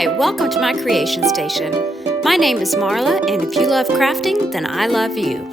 Hi, welcome to my creation station. My name is Marla, and if you love crafting, then I love you.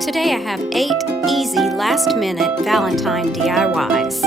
Today I have 8 easy last-minute Valentine DIYs.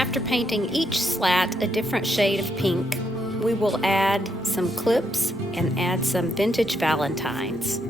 After painting each slat a different shade of pink, we will add some clips and add some vintage valentines.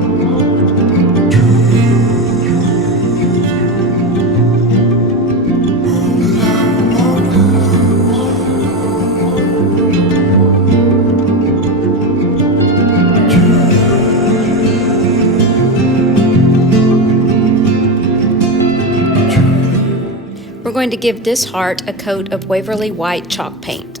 We're going to give this heart a coat of Waverly White chalk paint.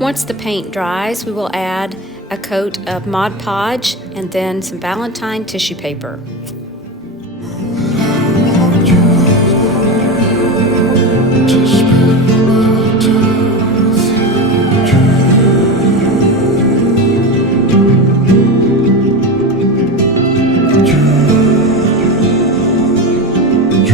Once the paint dries, we will add a coat of Mod Podge and then some Valentine tissue paper.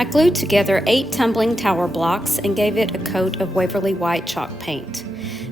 I glued together 8 tumbling tower blocks and gave it a coat of Waverly White chalk paint.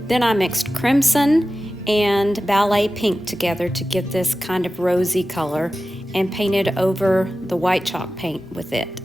Then I mixed crimson and ballet pink together to get this kind of rosy color and painted over the white chalk paint with it.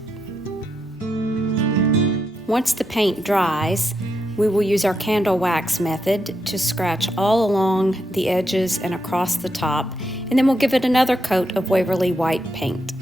Once the paint dries, we will use our candle wax method to scratch all along the edges and across the top, and then we'll give it another coat of Waverly White paint.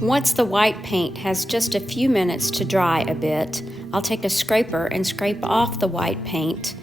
Once the white paint has just a few minutes to dry a bit, I'll take a scraper and scrape off the white paint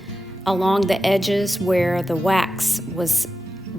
along the edges where the wax was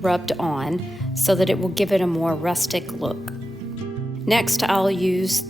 rubbed on so that it will give it a more rustic look. Next, I'll use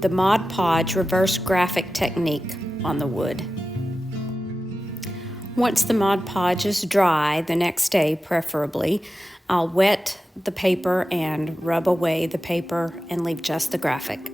the Mod Podge reverse graphic technique on the wood. Once the Mod Podge is dry, the next day preferably, I'll wet the paper and rub away the paper and leave just the graphic.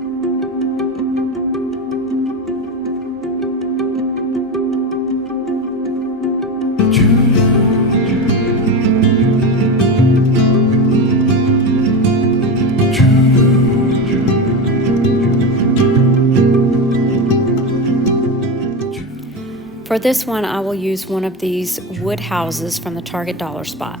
For this one, I will use one of these wood houses from the Target Dollar Spot.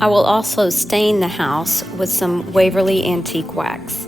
I will also stain the house with some Waverly Antique Wax.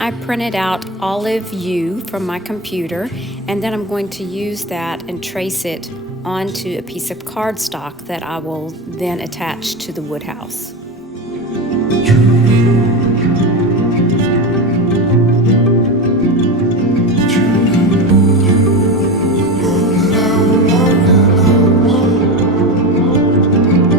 I printed out Olive U from my computer, and then I'm going to use that and trace it onto a piece of cardstock that I will then attach to the wood house.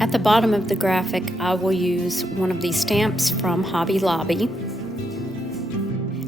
At the bottom of the graphic, I will use one of these stamps from Hobby Lobby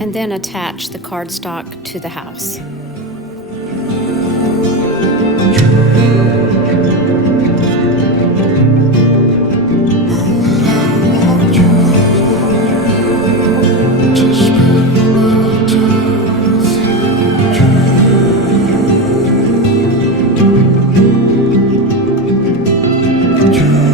and then attach the cardstock to the house.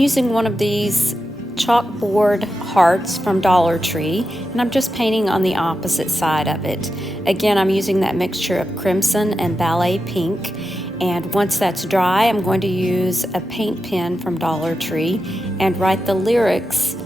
using one of these chalkboard hearts from Dollar Tree, and I'm just painting on the opposite side of it. Again, I'm using that mixture of crimson and ballet pink, and once that's dry, I'm going to use a paint pen from Dollar Tree and write the lyrics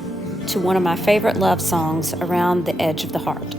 to one of my favorite love songs around the edge of the heart.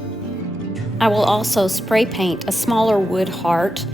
I will also spray paint a smaller wood heart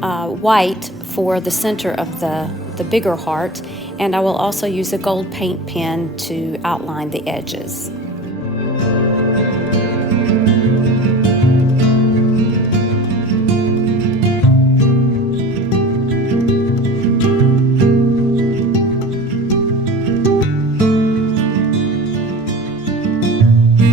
white for the center of the bigger heart, and I will also use a gold paint pen to outline the edges.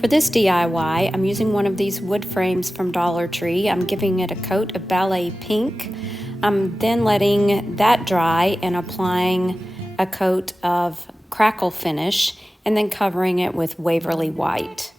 For this DIY, I'm using one of these wood frames from Dollar Tree. I'm giving it a coat of ballet pink. I'm then letting that dry and applying a coat of crackle finish and then covering it with Waverly white.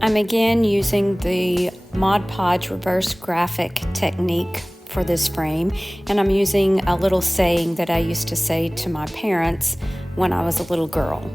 I'm again using the Mod Podge reverse graphic technique for this frame, and I'm using a little saying that I used to say to my parents when I was a little girl.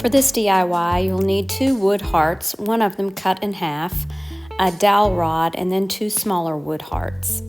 For this DIY, you'll need 2 wood hearts, one of them cut in half, a dowel rod, and then 2 smaller wood hearts.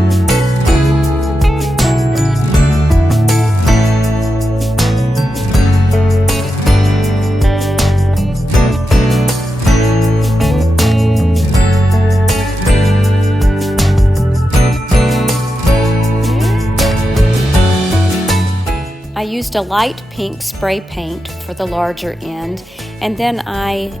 I used a light pink spray paint for the larger end, and then I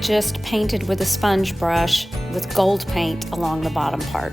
just painted with a sponge brush with gold paint along the bottom part.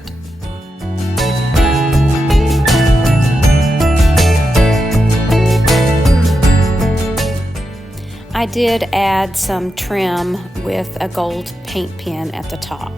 I did add some trim with a gold paint pen at the top.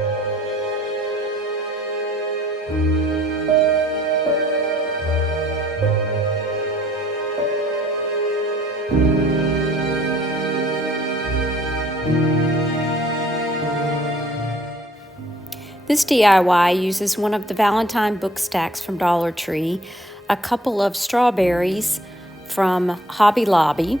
This DIY uses one of the Valentine book stacks from Dollar Tree, a couple of strawberries from Hobby Lobby,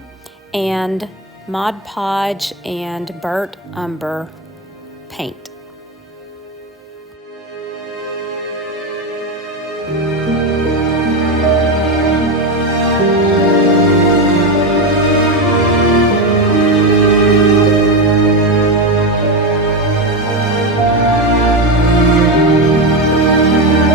and Mod Podge and burnt umber paint.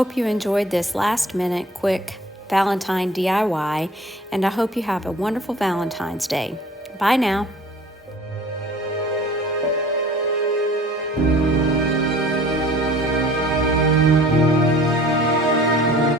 hope you enjoyed this last minute quick Valentine DIY, and I hope you have a wonderful Valentine's Day. Bye now.